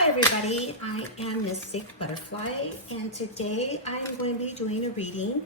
Hi everybody, I am Mystic Butterfly, and today I'm going to be doing a reading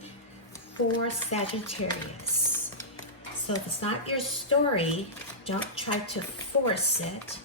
for Sagittarius. So if it's not your story, don't try to force it.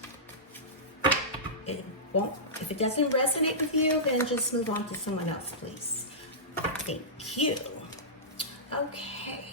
It won't. If it doesn't resonate with you, then just move on to someone else, please. Thank you. Okay,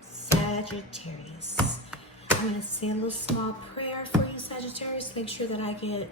Sagittarius. I'm going to say a little small prayer for you, Sagittarius. Make sure that I get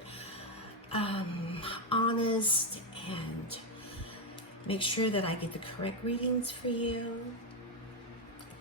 honest and make sure that I get the correct readings for you.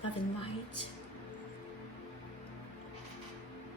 Love and light.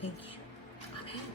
Thank you. Amen.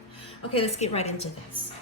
Okay, let's get right into this.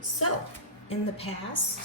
So, in the past,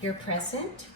your present,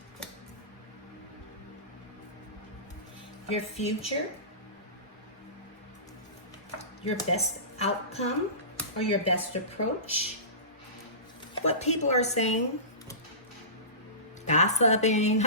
your future, your best outcome or your best approach, what people are saying, gossiping,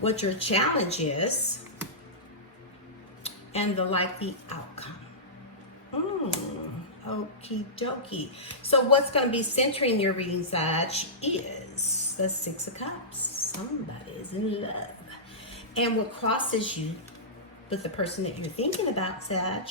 what your challenge is, and the likely outcome. Okie dokie. So what's going to be centering your reading, Sag, is the Six of Cups. Somebody is in love. And what crosses you with the person that you're thinking about, Sag.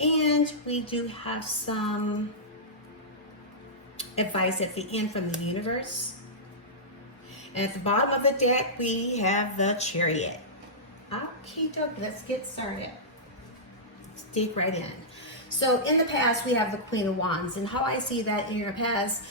And we do have some advice at the end from the universe. And at the bottom of the deck, we have the Chariot. Okie dokie, let's get started. Let's dig right in. So in the past, we have the Queen of Wands. And how I see that in your past,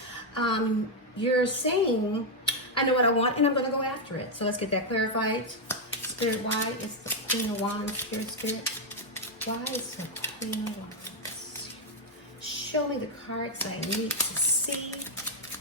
you're saying, I know what I want and I'm going to go after it. So let's get that clarified. Spirit, why is the Queen of Wands, Spirit? Why is the Queen of Wands? Show me the cards I need to see.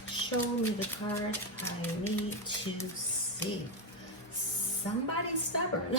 Show me the card I need to see. Somebody's stubborn.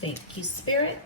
Thank you, Spirit.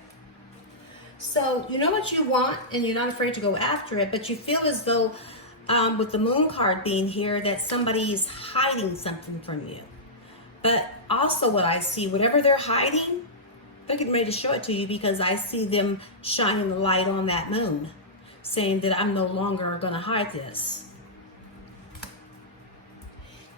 So you know what you want and you're not afraid to go after it, but you feel as though with the Moon card being here that somebody's hiding something from you. But also what I see, whatever they're hiding, they're getting ready to show it to you, because I see them shining the light on that moon, saying that I'm no longer going to hide this.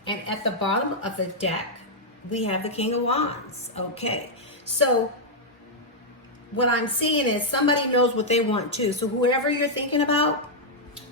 And at the bottom of the deck, we have the King of Wands. Okay, so what I'm seeing is somebody knows what they want too. So whoever you're thinking about,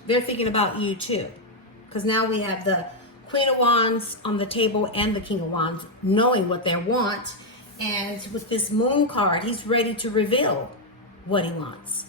they're thinking about you too. Because now we have the Queen of Wands on the table and the King of Wands knowing what they want. And with this Moon card, he's ready to reveal what he wants.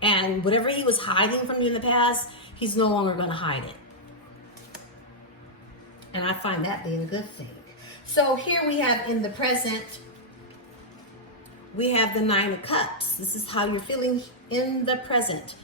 And whatever he was hiding from you in the past, he's no longer going to hide it. And I find that being a good thing. So here we have in the present, we have the Nine of Cups. This is how you're feeling in the present.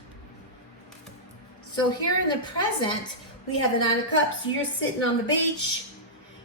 So here in the present, we have the Nine of Cups. You're sitting on the beach.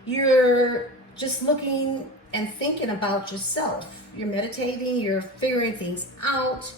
You're just looking and thinking about yourself. You're meditating, you're figuring things out.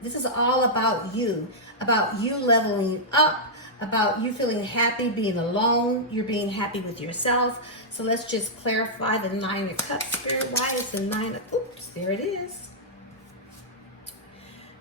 This is all about you leveling up, about you feeling happy being alone. You're being happy with yourself. So let's just clarify the Nine of Cups, Spirit. Why is the Nine of, oops, there it is.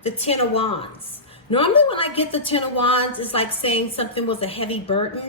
The Ten of Wands. Normally when I get the Ten of Wands, it's like saying something was a heavy burden.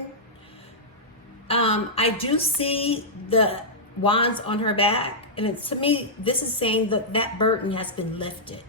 I do see the wands on her back, and to me this is saying that that burden has been lifted,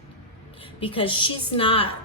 because she's not,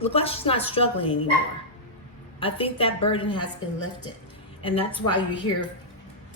look like she's not struggling anymore. I think that burden has been lifted, and that's why you're here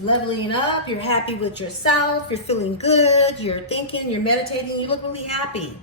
leveling up. You're happy with yourself, you're feeling good, you're thinking, you're meditating, you look really happy.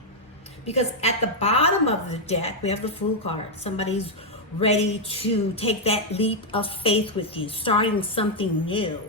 Because at the bottom of the deck we have the Fool card. Somebody's ready to take that leap of faith with you, starting something new,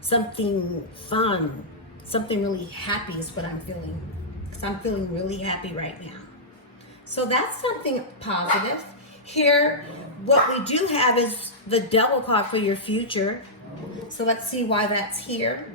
something fun, something really happy is what I'm feeling. Because I'm feeling really happy right now. So that's something positive. Here, what we do have is the Devil card for your future. So let's see why that's here.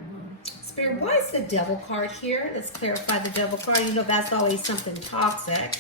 Spirit, why is the Devil card here? Let's clarify the Devil card. You know that's always something toxic.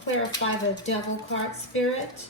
Clarify the Devil card, Spirit.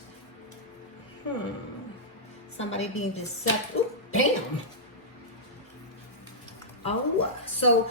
Somebody being deceptive. Ooh, bam. Oh, so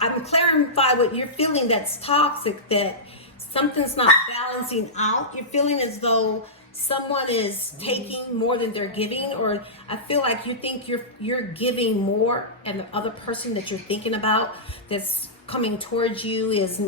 I'm clarifying what you're feeling that's toxic, that Something's not balancing out. You're feeling as though someone is taking more than they're giving, or I feel like you think you're giving more, and the other person that you're thinking about that's coming towards you is,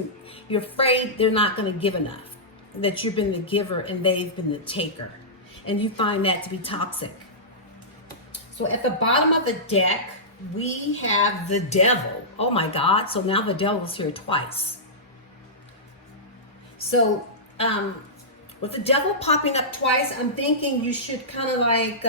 you're afraid they're not going to give enough, that you've been the giver and they've been the taker, and you find that to be toxic. So at the bottom of the deck, we have the devil. Oh my God. So now the devil's here twice. So with the devil popping up twice, I'm thinking you should kind of like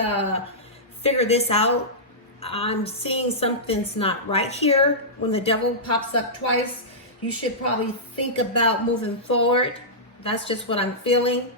figure this out. I'm seeing something's not right here. When the devil pops up twice, you should probably think about moving forward. That's just what I'm feeling,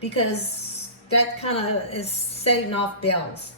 because that kind of is setting off bells,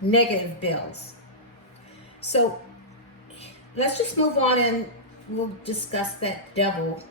negative bells. So let's just move on and we'll discuss that devil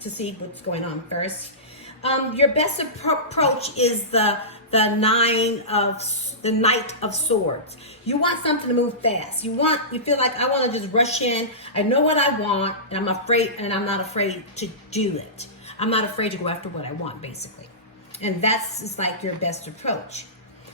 to see what's going on first. Your best approach is the Knight of Swords. You want something to move fast. You feel like, I want to just rush in. I know what I want, and I'm not afraid to do it. I'm not afraid to go after what I want, basically. And that's just like your best approach.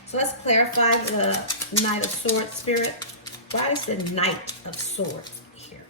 So let's clarify the Knight of Swords spirit. Why is the Knight of Swords here?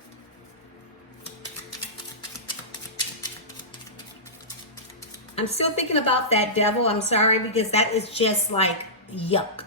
I'm still thinking about that devil. I'm sorry, because that is just like yuck.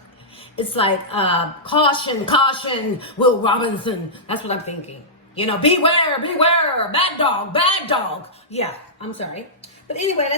It's like caution, caution, Will Robinson. That's what I'm thinking. You know, beware, beware, bad dog. Yeah, I'm sorry. But anyway,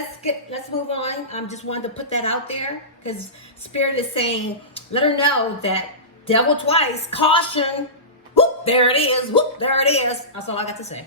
let's move on. I just wanted to put that out there because Spirit is saying, let her know that devil twice, caution. Whoop, there it is. Whoop, there it is. That's all I got to say.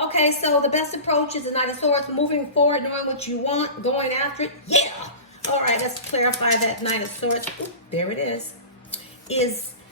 Okay, so the best approach is the Knight of Swords, moving forward, knowing what you want, going after it. Yeah. All right, let's clarify that Knight of Swords. Ooh, there it is.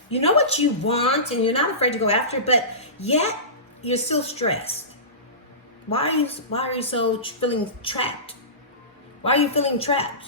You know what you want and you're not afraid to go after it, but yet you're still stressed. Why are you so feeling trapped? Why are you feeling trapped?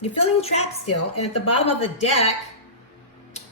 You're feeling trapped still. And at the bottom of the deck,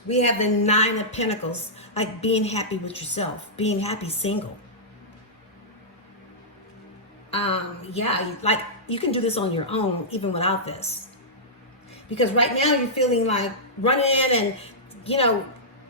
we have the Nine of Pentacles, like being happy with yourself, being happy single. Yeah, like you can do this on your own, even without this. Because right now you're feeling like running in and, you know,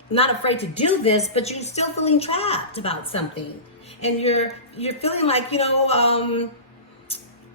not afraid to do this, but you're still feeling trapped about something. And you're feeling like, you know,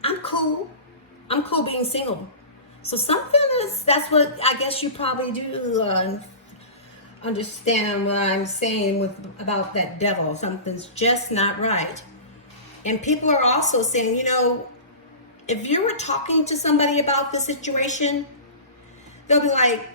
I'm cool being single. So that's what I guess you probably do understand what I'm saying about that devil. Something's just not right. And people are also saying, you know, if you were talking to somebody about this situation, they'll be like,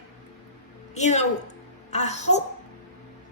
you know, I hope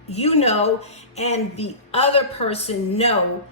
you know and the other person know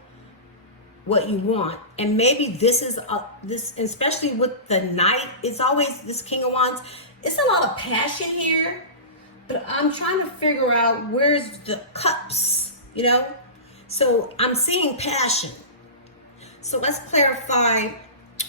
what you want. And maybe this, especially with the Knight, it's always this King of Wands. It's a lot of passion here, but I'm trying to figure out where's the cups, you know? So I'm seeing passion. So let's clarify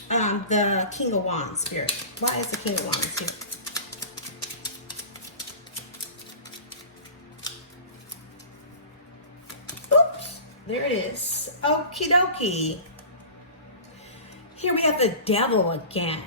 the King of Wands spirit. Why is the King of Wands here? Oops, there it is. Okie dokie. Here we have the devil again.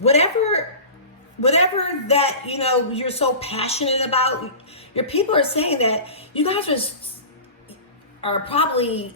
Whatever that, you know, you're so passionate about, your people are saying that you guys are probably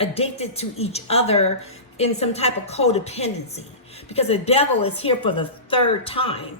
addicted to each other in some type of codependency, because the devil is here for the third time.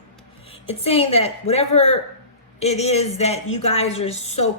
It's saying that whatever it is that you guys are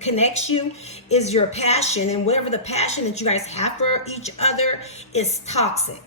connects you is your passion, and whatever the passion that you guys have for each other is toxic.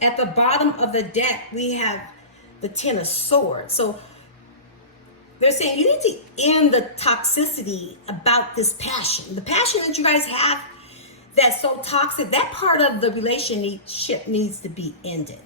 At the bottom of the deck, we have the Ten of Swords. So they're saying you need to end the toxicity about this passion. The passion that you guys have that's so toxic, that part of the relationship needs to be ended.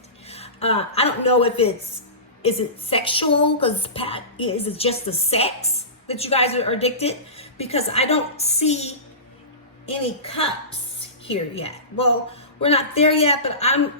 I don't know if is it sexual, because is it just the sex that you guys are addicted? Because I don't see any cups here yet. Well, we're not there yet, but I'm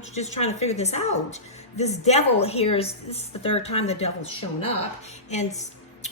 just trying to figure this out. This devil here this is the third time the devil's shown up, and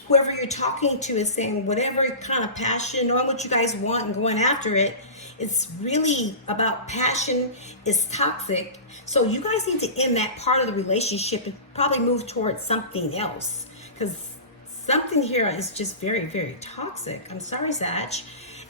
whoever you're talking to is saying whatever kind of passion, knowing what you guys want and going after it, it's really about passion is toxic. So you guys need to end that part of the relationship and probably move towards something else, because something here is just very, very toxic. I'm sorry, Sag.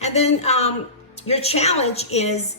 And then your challenge is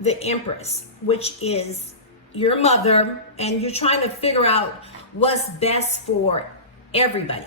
the Empress, which is your mother, and you're trying to figure out what's best for everybody,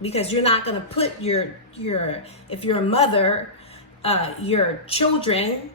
because you're not going to put if you're a mother, your children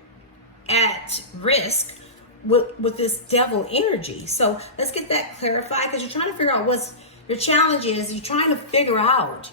at risk with this devil energy. So let's get that clarified, because you're trying to figure out what's your challenge is. You're trying to figure out,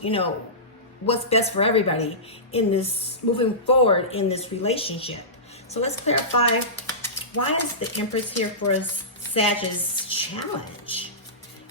what's best for everybody in this, moving forward in this relationship. So let's clarify, why is the Empress here for Sag's challenge?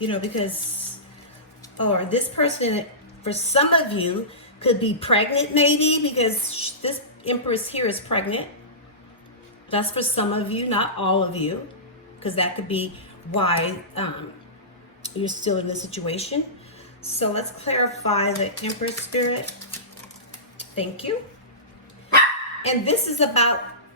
Because, or this person, for some of you, could be pregnant maybe, because this Empress here is pregnant. That's for some of you, not all of you, because that could be why you're still in this situation. So let's clarify the Empress spirit. Thank you. And this is about,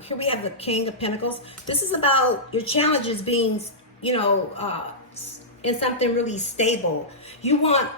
here we have the King of Pentacles. This is about your challenges being, in something really stable. You want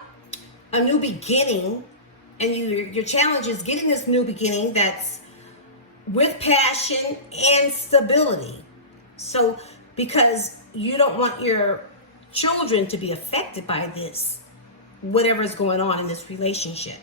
a new beginning, and your challenge is getting this new beginning that's with passion and stability. So because you don't want your children to be affected by this, whatever is going on in this relationship,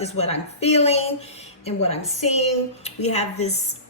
is what I'm feeling and what I'm seeing. We have this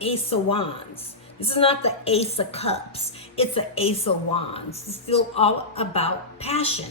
Ace of Wands. This is not the Ace of Cups. It's the Ace of Wands. It's still all about passion.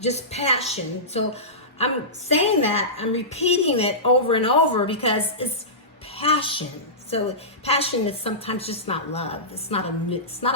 Just passion. So I'm saying that, I'm repeating it over and over because it's passion. So passion is sometimes just not love. It's not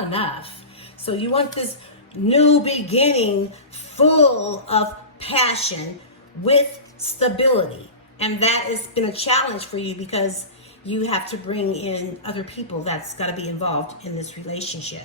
enough. So you want this new beginning full of passion with stability. And that has been a challenge for you, because you have to bring in other people that's got to be involved in this relationship.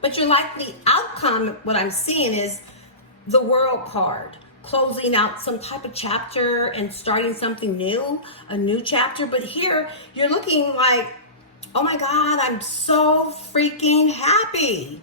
But your likely outcome, what I'm seeing, is the World card, closing out some type of chapter and starting something new, a new chapter. But here you're looking like, oh my God, I'm so freaking happy.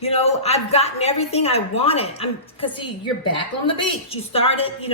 I've gotten everything I wanted. Because you're back on the beach. You started, in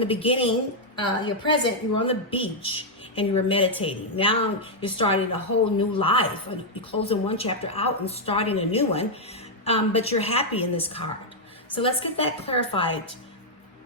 the beginning, your present, you were on the beach and you were meditating. Now you're starting a whole new life. You're closing one chapter out and starting a new one. But you're happy in this card. So let's get that clarified,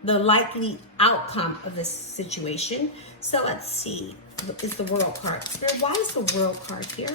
the likely outcome of this situation. So let's see, is the World card. Spirit, why is the World card here?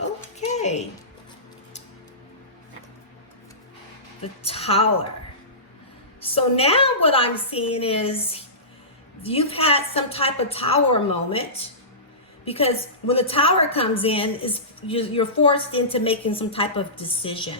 Okay. The Tower. So now what I'm seeing is you've had some type of Tower moment, because when the Tower comes in, you're forced into making some type of decision.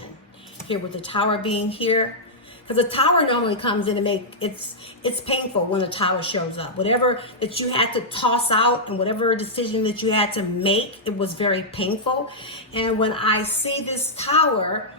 Here with the Tower being here, because the Tower normally comes in and it's painful when the Tower shows up. Whatever that you had to toss out and whatever decision that you had to make, it was very painful. And when I see this Tower,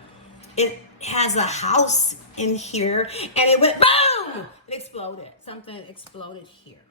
it has a house in here, and it went boom! It exploded. Something exploded here.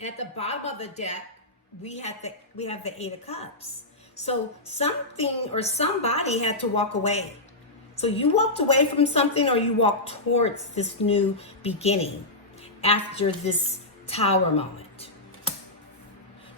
And at the bottom of the deck, we have the Eight of Cups. So something or somebody had to walk away. So you walked away from something, or you walked towards this new beginning after this Tower moment.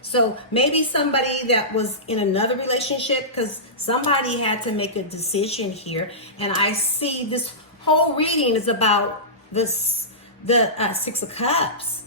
So maybe somebody that was in another relationship, because somebody had to make a decision here. And I see this whole reading is about the Six of Cups.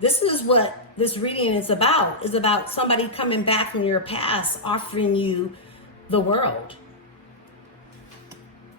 This is what this reading is about somebody coming back from your past, offering you the world.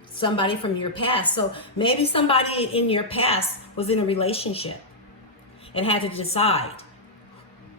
Somebody from your past. So maybe somebody in your past was in a relationship and had to decide,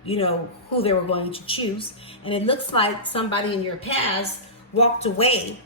who they were going to choose. And it looks like somebody in your past walked away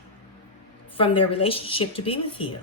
from their relationship to be with you.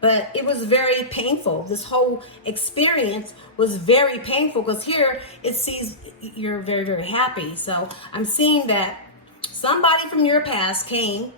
But it was very painful. This whole experience was very painful because here it sees you're very, very happy. So I'm seeing that somebody from your past came,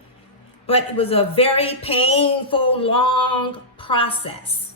but it was a very painful, long process.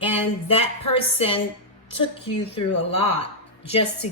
And that person took you through a lot just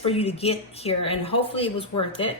for you to get here. And hopefully it was worth it.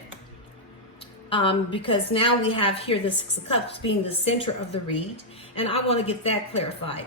Because now we have here the Six of Cups being the center of the read, and I want to get that clarified.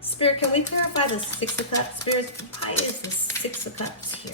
Spirit, can we clarify the Six of Cups? Spirit, why is the Six of Cups here?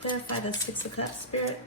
Clarify the Six of Cups, Spirit.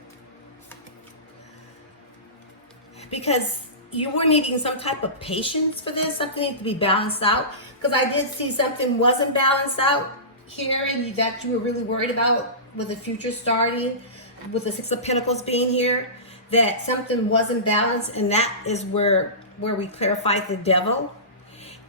Because you were needing some type of patience for this. Something needs to be balanced out. Because I did see something wasn't balanced out here, and that you were really worried about with the future starting, with the Six of Pentacles being here, that something wasn't balanced, and that is where we clarified the Devil.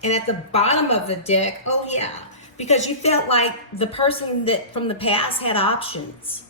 And at the bottom of the deck, oh yeah, because you felt like the person that from the past had options.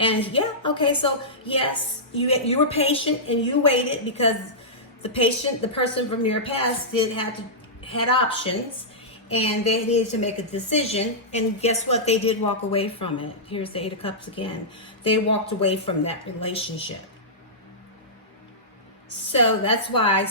And yeah, okay, so yes, you were patient and you waited because the person from your past had options. And they needed to make a decision. And guess what? They did walk away from it. Here's the Eight of Cups again. They walked away from that relationship. So that's why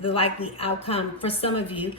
the likely outcome for some of you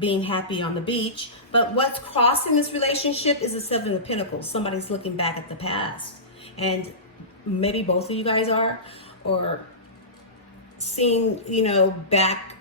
being happy on the beach. But what's crossing this relationship is the Seven of Pentacles. Somebody's looking back at the past. And maybe both of you guys are. Or seeing, back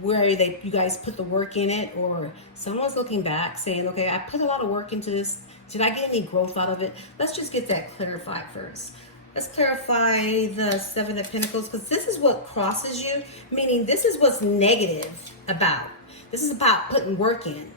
where you guys put the work in it, or someone's looking back saying, okay, I put a lot of work into this. Did I get any growth out of it? Let's just get that clarified first. Let's clarify the Seven of Pentacles, because this is what crosses you, meaning this is what's negative about. This is about putting work in.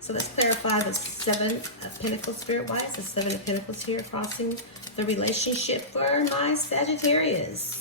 So let's clarify the Seven of Pentacles, Spirit. Why is the Seven of Pentacles here crossing the relationship for my Sagittarius?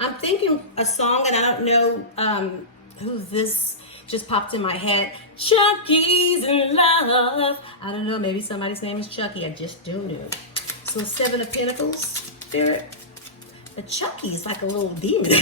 I'm thinking a song, and I don't know who this just popped in my head. Chucky's in love. I don't know. Maybe somebody's name is Chucky. I just don't know. So Seven of Pentacles, Spirit. The Chucky is like a little demon.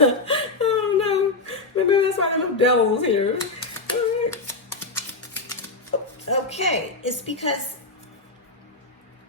Oh no. Maybe that's why little devils here. All right. Okay. It's because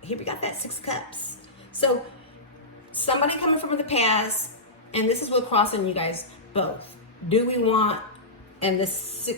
here we got that Six of Cups. So somebody coming from the past, and this is what crossing you guys both. Do we want, and that's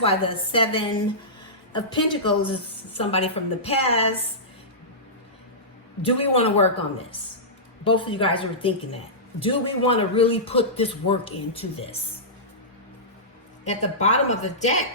why the Seven of Pentacles is somebody from the past. Do we want to work on this? Both of you guys are thinking that. Do we want to really put this work into this? At the bottom of the deck,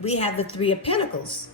we have the Three of Pentacles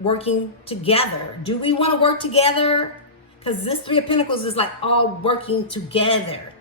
working together. Do we want to work together? Because this Three of Pentacles is like all working together.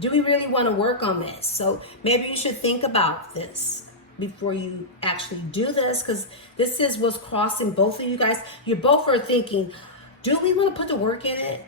Do we really want to work on this? So maybe you should think about this before you actually do this, because this is what's crossing both of you guys. You both are thinking, do we want to put the work in it?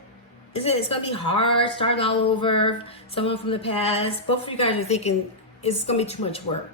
It's going to be hard starting all over, someone from the past. Both of you guys are thinking it's going to be too much work.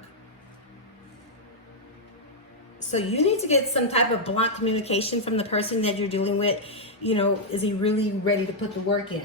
So you need to get some type of blunt communication from the person that you're dealing with. Is he really ready to put the work in?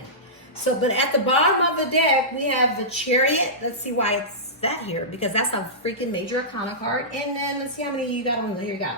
So, but at the bottom of the deck, we have the Chariot. Let's see why it's that here, because that's a freaking major arcana card. And then let's see how many you got on there. Here you go.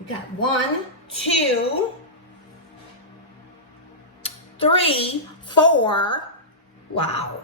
We got 1, 2, 3, 4. Wow.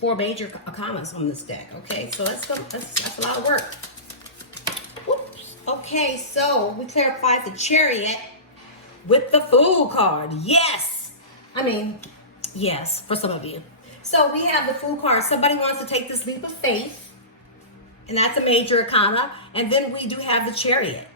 4 major arcanas on this deck. Okay, so that's a lot of work. Whoops. Okay, so we clarified the Chariot with the Fool card. Yes. Yes, for some of you. So we have the Fool card. Somebody wants to take this leap of faith, and that's a major arcana. And then we do have the Chariot.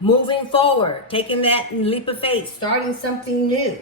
Moving forward, taking that leap of faith, starting something new.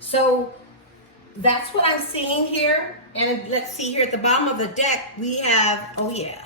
So that's what I'm seeing here. And let's see here at the bottom of the deck, we have, oh yeah,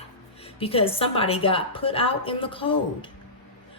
because somebody got put out in the cold.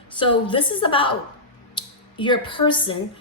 So this is about your person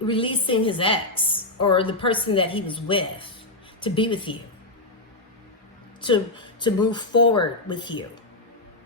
releasing his ex or the person that he was with to be with you. to move forward with you.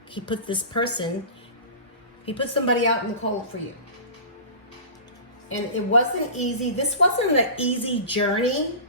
He put somebody out in the cold for you. And it wasn't easy. This wasn't an easy journey.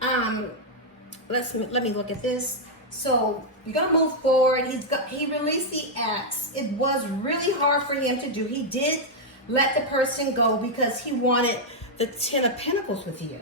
Let me look at this. So you're gonna move forward. He released the axe. It was really hard for him to do. He did let the person go because he wanted the 10 of Pentacles with you.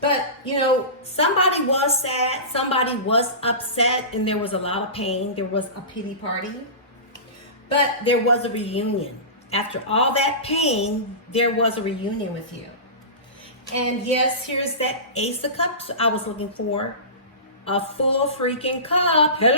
But you know, somebody was sad, somebody was upset, and there was a lot of pain. There was a pity party, but there was a reunion. After all that pain, there was a reunion with you. And yes, here's that Ace of Cups I was looking for. A full freaking cup. Hello.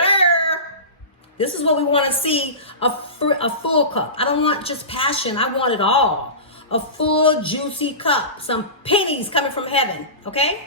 This is what we want to see, a full cup. I don't want just passion. I want it all. A full juicy cup. Some pennies coming from heaven. Okay?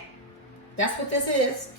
That's what this is.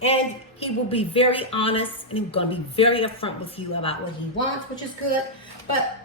And he will be very honest, and he's going to be very upfront with you about what he wants, which is good. But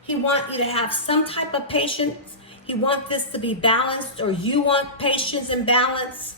he wants you to have some type of patience. He wants this to be balanced, or you want patience and balance.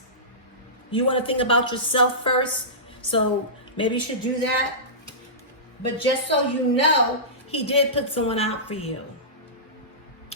You want to think about yourself first. So maybe you should do that. But just so you know, he did put someone out for you.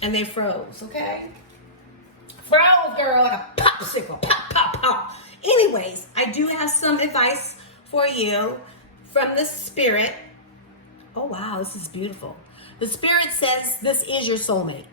And they froze, okay? Froze, girl, like a popsicle. Pop, pop, pop. Anyways, I do have some advice for you from the Spirit. Oh, wow, this is beautiful. The Spirit says this is your soulmate.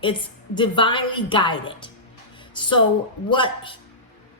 It's divinely guided. So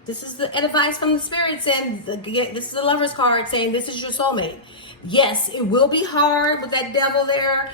this is the advice from the Spirit saying, this is the Lover's card saying this is your soulmate. Yes, it will be hard with that devil there.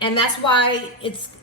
And that's why it's,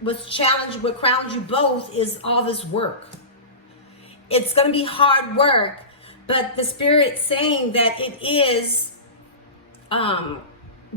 what crowns you both is all this work. It's going to be hard work, but the Spirit's saying that it is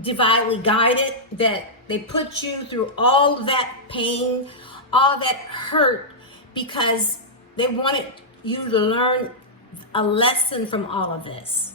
divinely guided, that they put you through all that pain, all that hurt, because they wanted you to learn a lesson from all of this.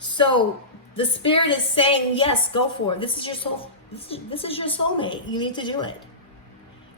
So the Spirit is saying, yes, go for it. This is your soul. This is your soulmate. You need to do it.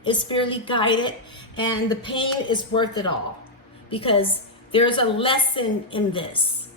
It's spiritually guided, and the pain is worth it all, because there's a lesson in this.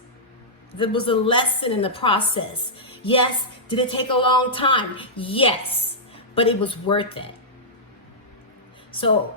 There was a lesson in the process. Yes, did it take a long time? Yes, but it was worth it. So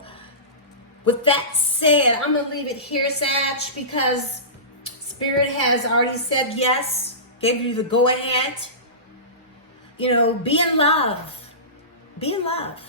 with that said, I'm going to leave it here, Sag, because Spirit has already said yes, gave you the go-ahead. You know, be in love. Be in love.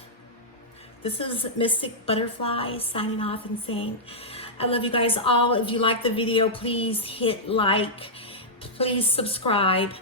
This is Mystic Butterfly signing off and saying, I love you guys all. If you like the video, please hit like. Please subscribe.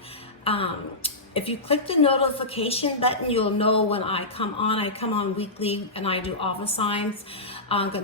If you click the notification button, you'll know when I come on. I come on weekly, and I do all the signs.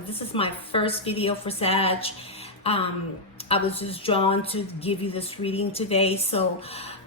This is my first video for Sag. I was just drawn to give you this reading today. So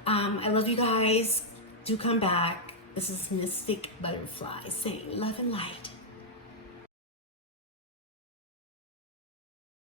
I love you guys. Do come back. This is Mystic Butterfly saying love and light.